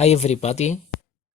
Hi everybody,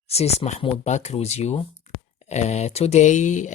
this is Mahmoud Bakr with you. Today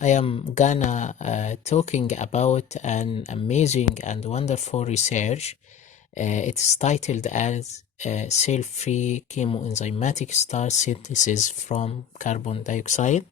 I am gonna talking about an amazing and wonderful research. It's titled as Cell-Free Chemoenzymatic Starch Synthesis from Carbon Dioxide.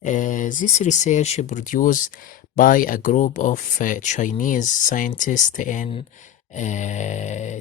This research produced by a group of Chinese scientists in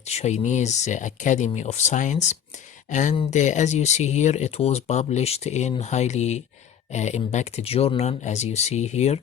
Chinese Academy of Science, and as you see here, it was published in highly impacted journal, as you see here,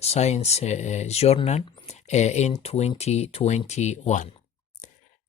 Science Journal in 2021.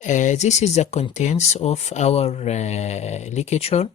This is the contents of our lecture.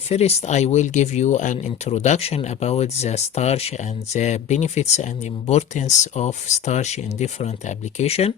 First, I will give you an introduction about the starch and the benefits and importance of starch in different applications.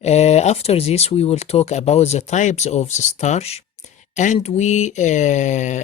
After this, we will talk about the types of the starch, and we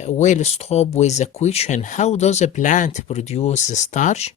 will stop with the question, how does a plant produce the starch?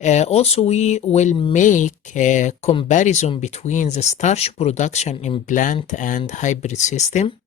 Also, we will make a comparison between the starch production in plant and hybrid system.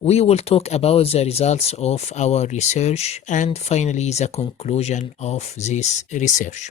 We will talk about the results of our research and finally the conclusion of this research.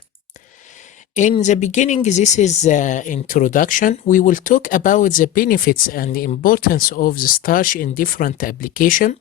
In the beginning, this is the introduction. We will talk about the benefits and the importance of the starch in different applications.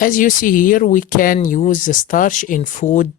As you see here, we can use the starch in food,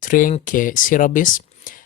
drink, syrups,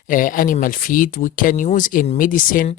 animal feed. We can use in medicine,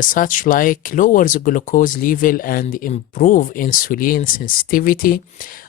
such like lowers glucose level and improve insulin sensitivity.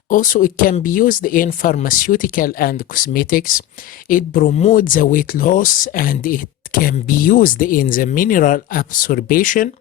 Also, it can be used in pharmaceutical and cosmetics. It promotes the weight loss and it can be used in the mineral absorption.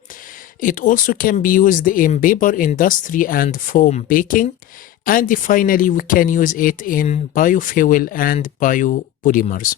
It also can be used in paper industry and foam baking. And finally, we can use it in biofuel and biopolymers.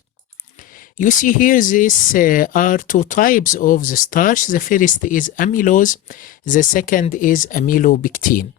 You see here, these are two types of the starch. The first is amylose. The second is amylopectin.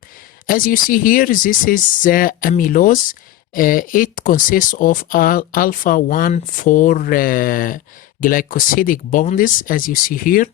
As you see here, this is the amylose. It consists of alpha-1 4 glycosidic bonds, as you see here.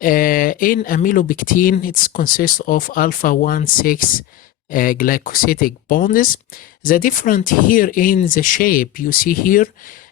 In amylopectin, it consists of alpha-1 6 glycosidic bonds. The difference here in the shape, you see here,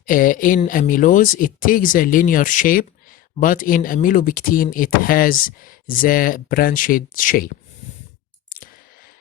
in amylose, it takes a linear shape, but in amylopectin, it has the branched shape.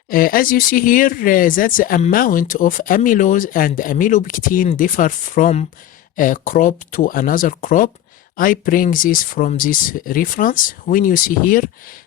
As you see here, that the amount of amylose and amylopectin differ from a crop to another crop. I bring this from this reference. When you see here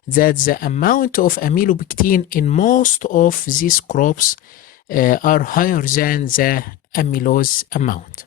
that the amount of amylopectin in most of these crops are higher than the amylose amount.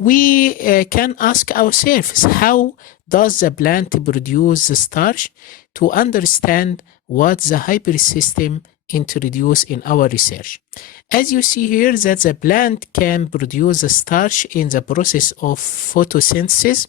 We can ask ourselves, how does the plant produce the starch? To understand what the hybrid system introduced in our research. As you see here, that the plant can produce the starch in the process of photosynthesis.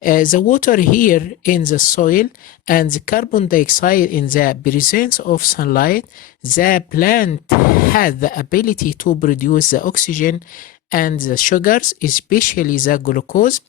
The water here in the soil and the carbon dioxide in the presence of sunlight, the plant has the ability to produce the oxygen and the sugars, especially the glucose.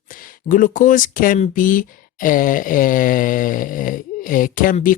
Glucose can be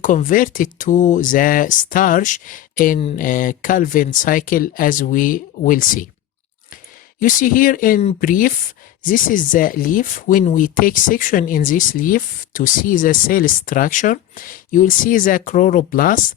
converted to the starch in Calvin cycle, as we will see. You see here in brief, this is the leaf. When we take section in this leaf to see the cell structure, you will see the chloroplast.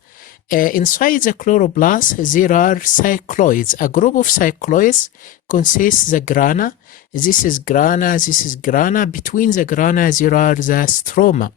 Inside the chloroplast, there are cycloids. A group of cycloids consists the grana. This is grana, this is grana. Between the grana, there are the stroma.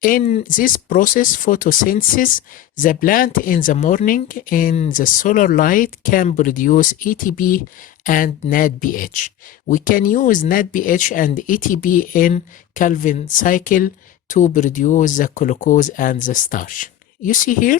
In this process, photosynthesis, the plant in the morning in the solar light can produce ATP and NADPH. We can use NADPH and ATP in Calvin cycle to produce the glucose and the starch. You see here,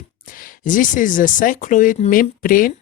this is the cycloid membrane.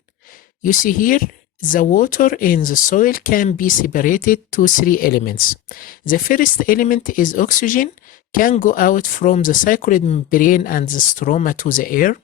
You see here, the water in the soil can be separated to three elements. The first element is oxygen, can go out from the cycloid membrane and the stroma to the air.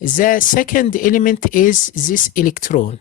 The second element is this electron,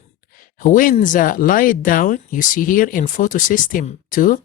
When the light down, you see here in photosystem 2,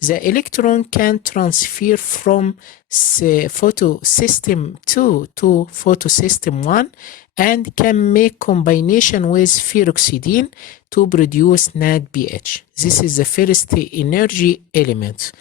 the electron can transfer from photosystem 2 to photosystem 1 and can make combination with ferroxidine to produce NADPH. This is the first energy element.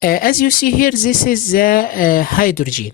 As you see here, this is the hydrogen.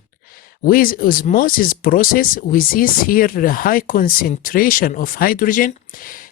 With osmosis process, with this here high concentration of hydrogen,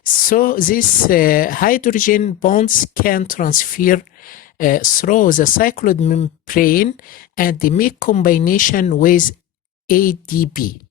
so this hydrogen bonds can transfer through the cycloid membrane and they make combination with ADP.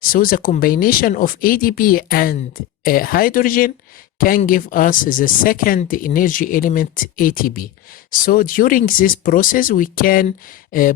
So the combination of ADP and hydrogen can give us the second energy element, ATP. So during this process, we can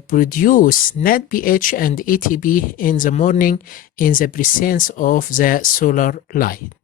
produce NADPH and ATP in the morning in the presence of the solar light.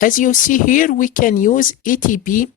As you see here, we can use ATP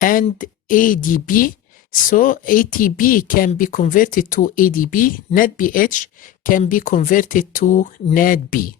and ADP. So ATP can be converted to ADP, NADPH can be converted to NADP.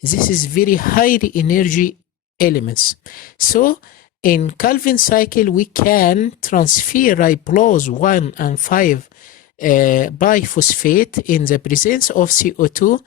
This is very high energy elements. So in Calvin cycle, we can transfer ribose 1 and 5 biphosphate in the presence of CO2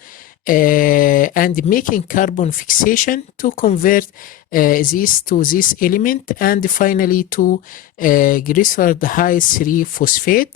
and making carbon fixation to convert this to this element, and finally to glyceraldehyde 3 phosphate.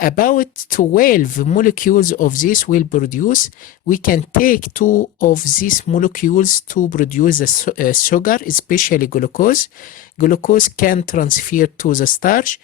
About 12 molecules of this will produce. We can take 2 of these molecules to produce the sugar, especially glucose. Glucose can transfer to the starch,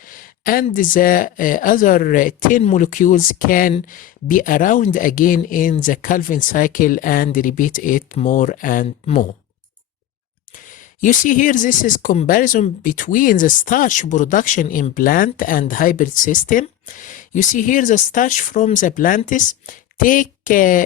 and the other 10 molecules can be around again in the Calvin cycle and repeat it more and more. You see here, this is comparison between the starch production in plant and hybrid system. You see here the starch from the plants take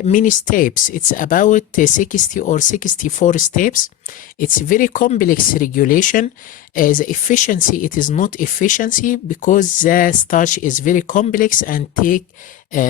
many steps. It's about 60 or 64 steps. It's very complex regulation. The efficiency, it is not efficiency because the starch is very complex and take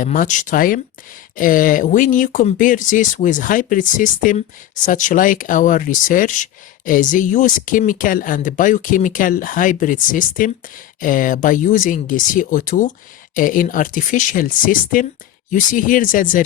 much time. When you compare this with hybrid system, such like our research, they use chemical and biochemical hybrid system by using CO2 in artificial system. You see here that the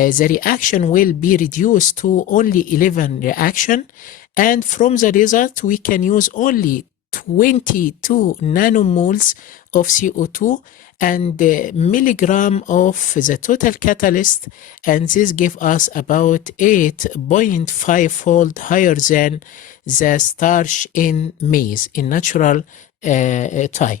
reaction will be reduced to only 11 reaction, and from the result we can use only 22 nanomoles of CO2 and milligram of the total catalyst, and this gives us about 8.5-fold higher than the starch in maize in natural time.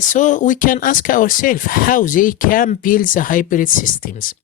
So we can ask ourselves how they can build the hybrid systems.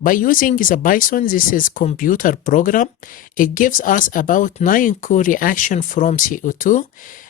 By using the Python, this is computer program. It gives us about 9 co-reaction from CO2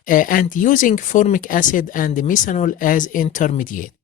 and using formic acid and methanol as intermediate.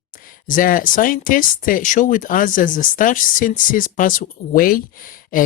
The scientists showed us that the starch synthesis pathway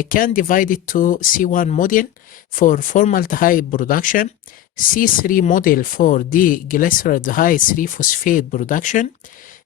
can divide it to C1 model for formaldehyde production, C3 model for D-glyceraldehyde 3-phosphate production,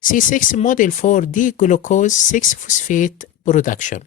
C6 model for D-glucose 6-phosphate production.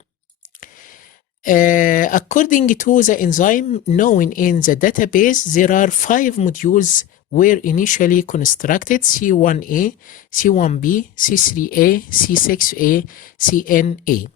According to the enzyme known in the database, there are 5 modules were initially constructed: C1A, C1B, C3A, C6A, CNA.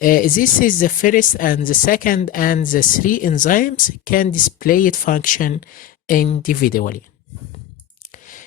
This is the first and the second, and the 3 enzymes can display its function individually.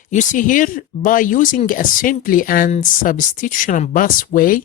You see here, by using assembly and substitution pathway,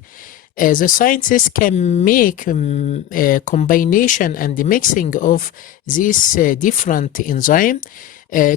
the scientists can make a combination and the mixing of these different enzymes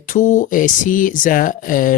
to see the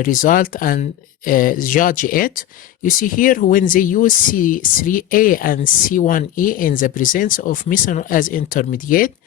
result and judge it. You see here, when they use C3A and C1E in the presence of methanol as intermediate,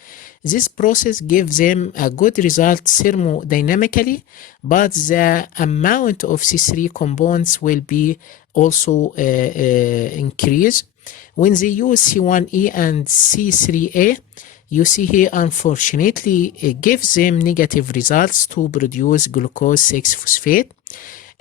this process gives them a good result thermodynamically, but the amount of C3 compounds will be also increased. When they use C1E and C3A, you see here, unfortunately, it gives them negative results to produce glucose 6-phosphate.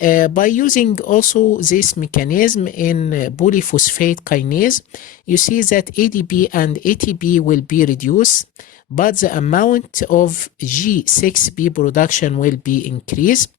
By using also this mechanism in polyphosphate kinase, you see that ADP and ATP will be reduced, but the amount of G6P production will be increased.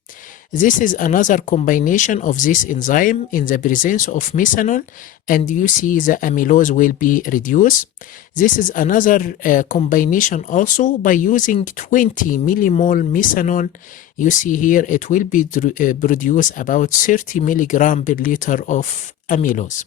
This is another combination of this enzyme in the presence of methanol, and you see the amylose will be reduced. This is another combination also by using 20 millimole methanol. You see here it will be produce about 30 milligram per liter of amylose.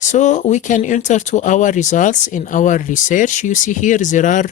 So we can enter to our results in our research. You see here there are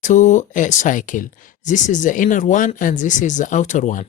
two cycles. This is the inner one and this is the outer one.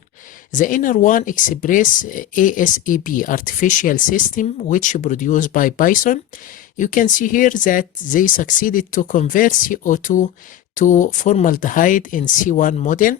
The inner one express ASAP, artificial system, which produced by Bison. You can see here that they succeeded to convert CO2 to formaldehyde in C1 model.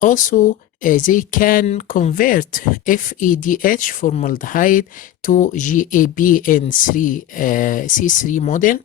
Also, they can convert FEDH formaldehyde to GAB in C3 model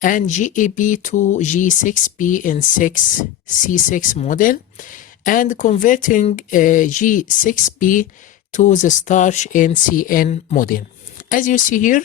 and GAB to G6P in C6 model, and converting G6P to the starch in CN model. As you see here,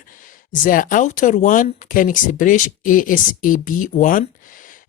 the outer one can express ASAB1.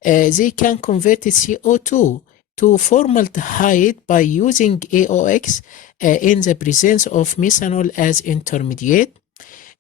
They can convert CO2 to formaldehyde by using AOX in the presence of methanol as intermediate.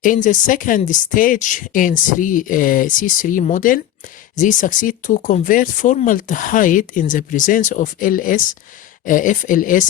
In the second stage in C3 model, they succeed to convert formaldehyde in the presence of FLS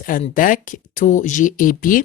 and DAC to GAB.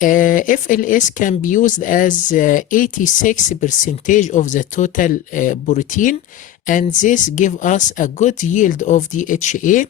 FLS can be used as 86% of the total protein, and this gives us a good yield of DHA,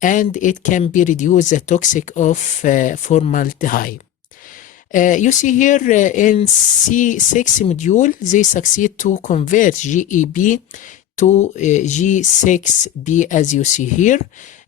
and it can be reduced the toxic of formaldehyde. You see here in C6 module, they succeed to convert GAB to G6B, as you see here.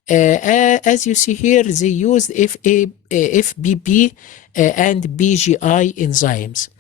As you see here, they used FBB and BGI enzymes.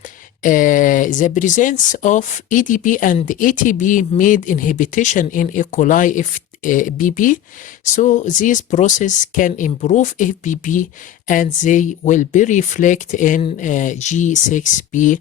The presence of ADP and ATP made inhibition in E. coli FBB, so this process can improve FBB and they will be reflected in G6B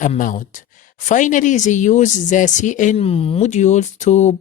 amount. Finally, they use the CN module to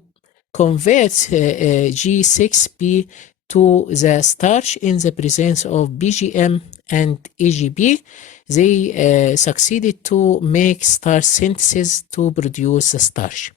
convert G6B to the starch in the presence of BGM and AGB. They succeeded to make starch synthesis to produce the starch.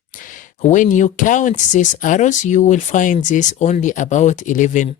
When you count these arrows, you will find this only about 11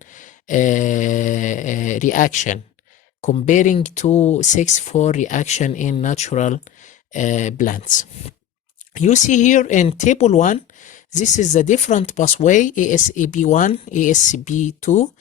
reaction, comparing to 6-4 reaction in natural plants. You see here in table 1, this is the different pathway, ASAB1, ASB2,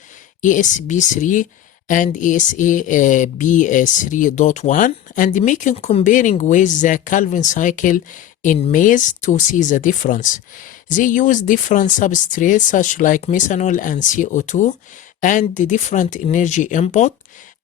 ASB3, and ASAB3.1, and making comparing with the Calvin cycle in maize to see the difference. They use different substrates such like methanol and CO2 and the different energy input,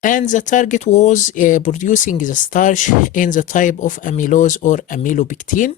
and the target was producing the starch in the type of amylose or amylopectin.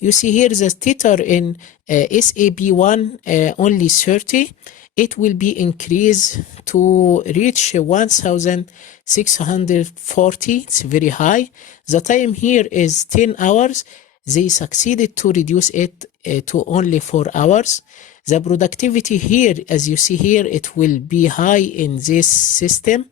You see here the titer in SAB1 only 30. It will be increased to reach 1640. It's very high. The time here is 10 hours. They succeeded to reduce it to only 4 hours. The productivity here, as you see here, it will be high in this system,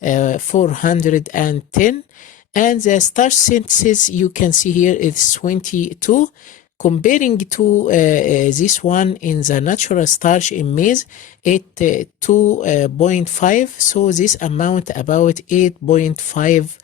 410. And the starch synthesis, you can see here, is 22. Comparing to this one in the natural starch in maize, it 2.5. So this amount about 8.5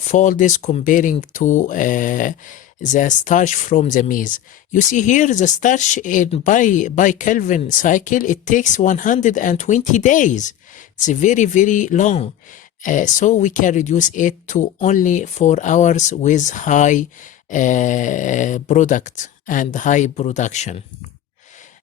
folds comparing to the starch from the maize. You see here the starch by Kelvin cycle, it takes 120 days. It's very, very long. So we can reduce it to only 4 hours with high product and high production.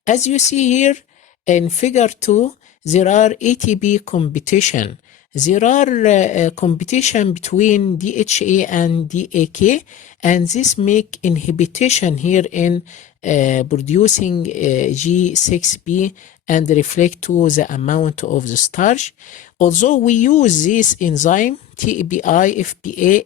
As you see here in figure 2, there are ATP competition. There are competition between DHA and DAK, and this make inhibition here in producing G6P and reflect to the amount of the starch. Although we use this enzyme TBI, FBA,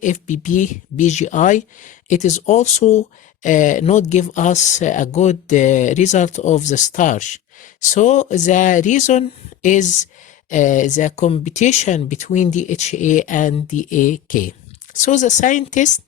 FBB, BGI, it is also not give us a good result of the starch. So the reason is the competition between DHA and DAK. So the scientists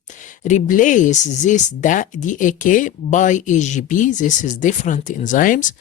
replace this DAK by AGB. This is different enzymes,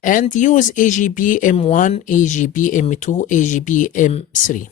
and use AGBM1, AGBM2, AGBM3.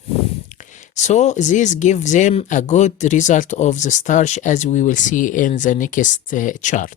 So this gives them a good result of the starch, as we will see in the next chart.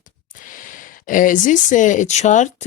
This chart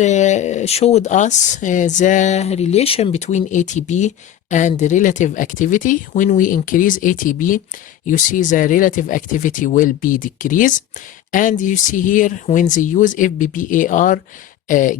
showed us the relation between ATP and the relative activity. When we increase ATP, you see the relative activity will be decreased. And you see here, when they use FBPAR,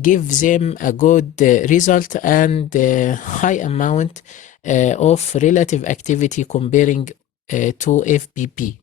gives them a good result and high amount of relative activity comparing to FBP.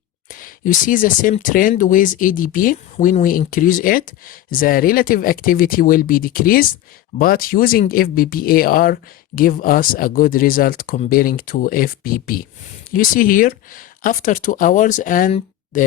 You see the same trend with ADP. When we increase it, the relative activity will be decreased, but using FBPAR give us a good result comparing to FBP. You see here, after 2 hours and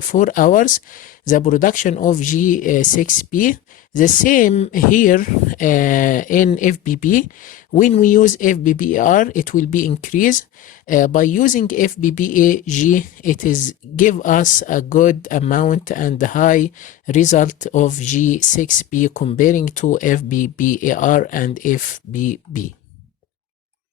4 hours, the production of G6P, the same here in FBP. When we use FBPR, it will be increased. By using FBPAG, it is give us a good amount and high result of G6P comparing to FBPAR and FBB.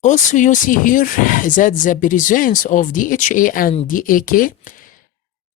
Also, you see here that the presence of DHA and DAK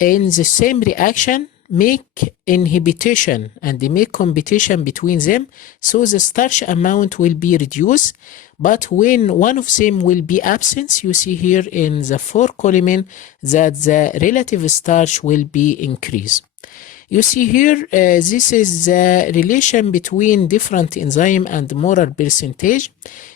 in the same reaction make inhibition and make competition between them, so the starch amount will be reduced. But when one of them will be absent, you see here in the 4 column that the relative starch will be increased. You see here, this is the relation between different enzyme and molar percentage.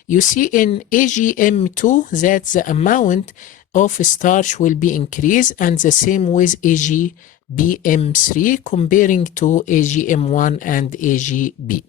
You see in AGM2 that the amount of starch will be increased, and the same with AGBM3 comparing to AGM1 and AGB.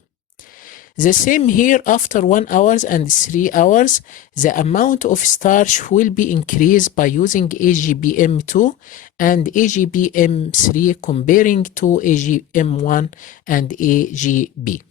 The same here, after 1 hour and 3 hours, the amount of starch will be increased by using AGBM2 and AGBM3 comparing to AGM1 and AGB.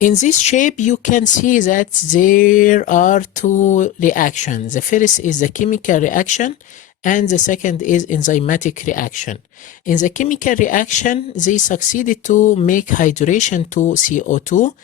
In this shape, you can see that there are 2 reactions. The first is the chemical reaction, and the second is enzymatic reaction. In the chemical reaction, they succeeded to make hydration to CO2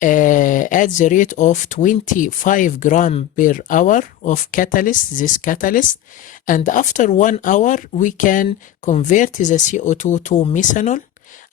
at the rate of 25 gram per hour of catalyst, this catalyst. And after 1 hour, we can convert the CO2 to methanol.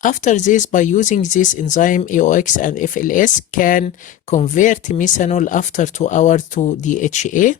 After this, by using this enzyme AOX and FLS, can convert methanol after 2 hours to DHA.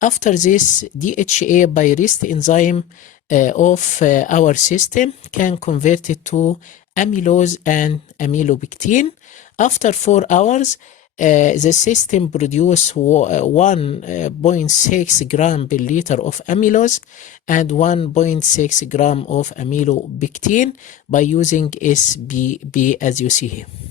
After this, DHA by REST enzyme of our system can convert it to amylose and amylopectin. After 4 hours, the system produces 1.6 gram per liter of amylose and 1.6 gram of amylopectin by using SBB, as you see here.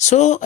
So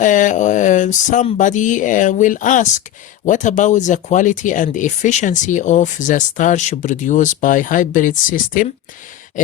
somebody will ask, what about the quality and efficiency of the starch produced by hybrid system?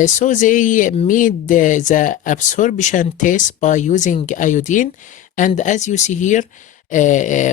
So they made the absorption test by using iodine, and as you see here,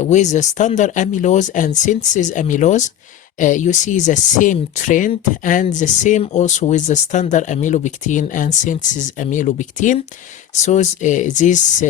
with the standard amylose and synthesis amylose, you see the same trend, and the same also with the standard amylopectin and synthesis amylopectin. So this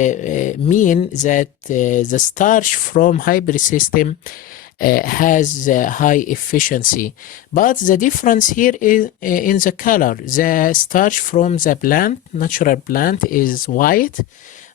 mean that the starch from hybrid system has high efficiency. But the difference here is in the color. The starch from the plant, natural plant, is white,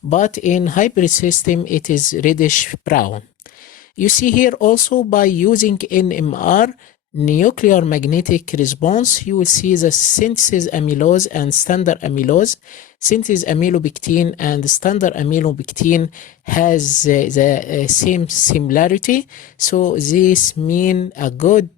but in hybrid system it is reddish brown. You see here also, by using NMR, nuclear magnetic response, you will see the synthesis amylose and standard amylose. Synthesis amylopectin and standard amylopectin has the same similarity. So this means a good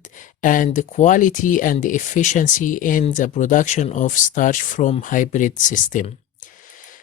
and quality and efficiency in the production of starch from hybrid system.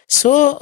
So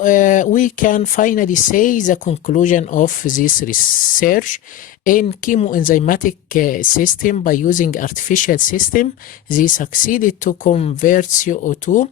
we can finally say the conclusion of this research in chemoenzymatic system. By using artificial system, they succeeded to convert CO2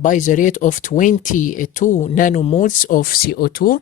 by the rate of 22 nanomoles of CO2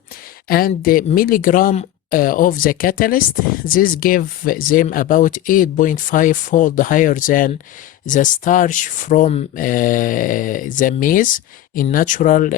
and milligram of the catalyst. This gave them about 8.5 fold higher than the starch from the maize in natural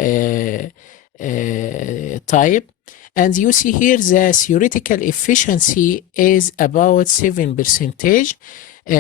type. And you see here the theoretical efficiency is about 7%.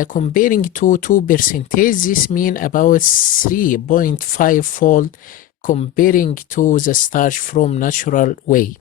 Comparing to 2%, this means about 3.5 fold comparing to the starch from natural way.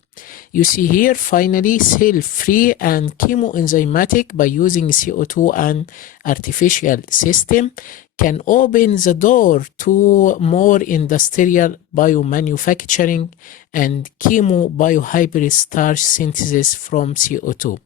You see here finally cell-free and chemoenzymatic by using CO2 and artificial system can open the door to more industrial biomanufacturing and chemo biohybrid starch synthesis from CO2.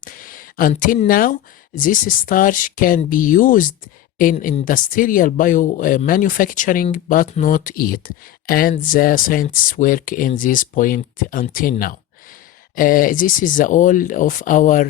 Until now, this starch can be used in industrial biomanufacturing but not yet, and the scientists work in this point until now. This is the all of our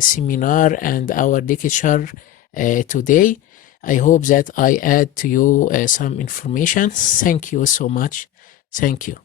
seminar and our lecture today. I hope that I add to you some information. Thank you so much. Thank you.